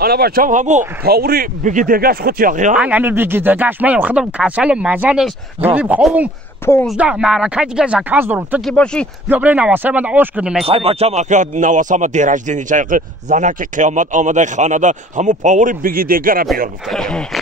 انا بچم همو پاوری بگی دگش خود یا انا بگی دگش من خودم کسل مزه نیست گریب خوبم 15 معرکه دیگه زکاز دارم تو که باشی بیا برای نواسه من آش کنیم خای بچم اخی نواسه ما دیرج دینی چای زنک قیامت آمده خانه ده همو پاوری بگی دگر را بیار گفت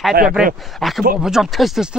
خای بیا برای اخی بابا جان تست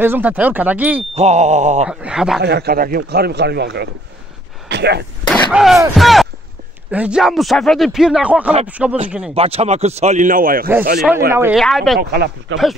هزم تا تیار کدگی ها تیار کدگی قریب جام مسافر پیر نخوا خلا پشکا بازی کنی بچه ما که سالی نوای سالی نوای پش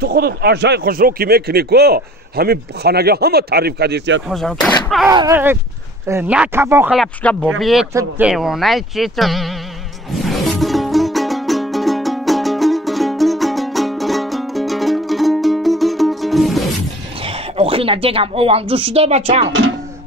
تو خودت اشای خوشرو کی میکنی کو همین خانگی همه تعریف کردیست یار نه کفا خلا پشکا بابیت دیونه چی تو اوخی ندیگم اوام جوشیده بچه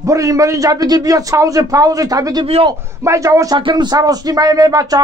برین جا بگی بیا ساوز پاوز تا بگی بیا من جاوا شکرم سراستی می بچه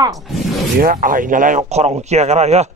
یه آینه لای قرآن کی اگر یا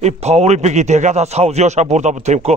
این پاوری بگی دیگه دا ساوزیاشا برده بودیم که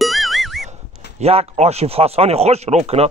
یک آشی فاسانی خوش رو کنه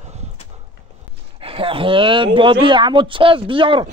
بابی همو چیز بیار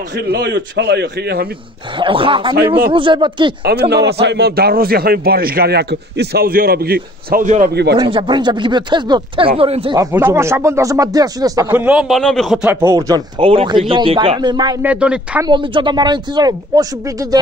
آخی لایو چلای خیلی همین همین روزه بود که همین نواسای من در روزی همین بارشگر یک این ساوزیا را بگی بچه برینجا بگی بیا تیز بیار این نواسا بندازه من دیر شده اکو نام با نامی خود تای پاور جان پاوری بگی دیگه آخی نام میدونی تمامی جاده مرا انتظار اوش بگی دیگه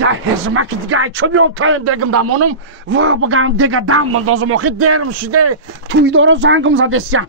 یا هزمک دیگه چو بیام تایم دیگم دامونم و بگم دیگه دام بندازم آخی دیرم شده توی دارو زنگم زده سیم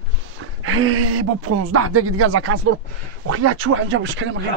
با 15 دیگه زکاس دارم آخی یا چو انجا بشکنیم یک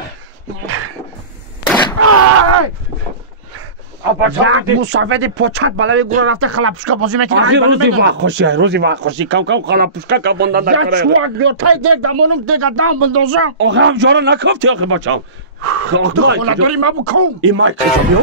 مسافت پوچت بالای گروه رفته خلاپوشکا بازی میکنه آخی روزی وقت خوشی کم خلاپوشکا که بندن در کنه یا چو اگه تای دیگه دامونم دیگه دام بندازم آخی هم جارا نکفتی آخی بچم خونه داری ما بکن این مایک کجا بیام؟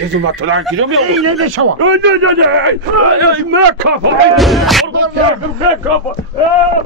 ایزو ما تو در کجا بیام؟ اینه نشوا نه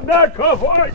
مکافای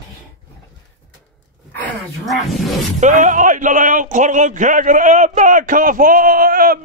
ای لالا قرقم که اگر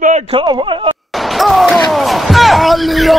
مکافای آلیو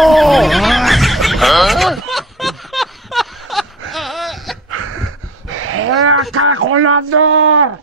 که خونه دار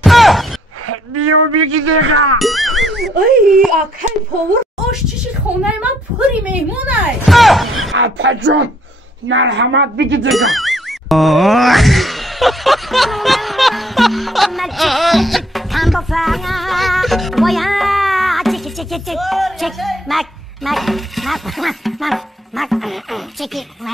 بیو بگی دیگه ای اکل پاور آش چیشی خونه من پری مهمونه اپا جون مرحمت بگی دیگه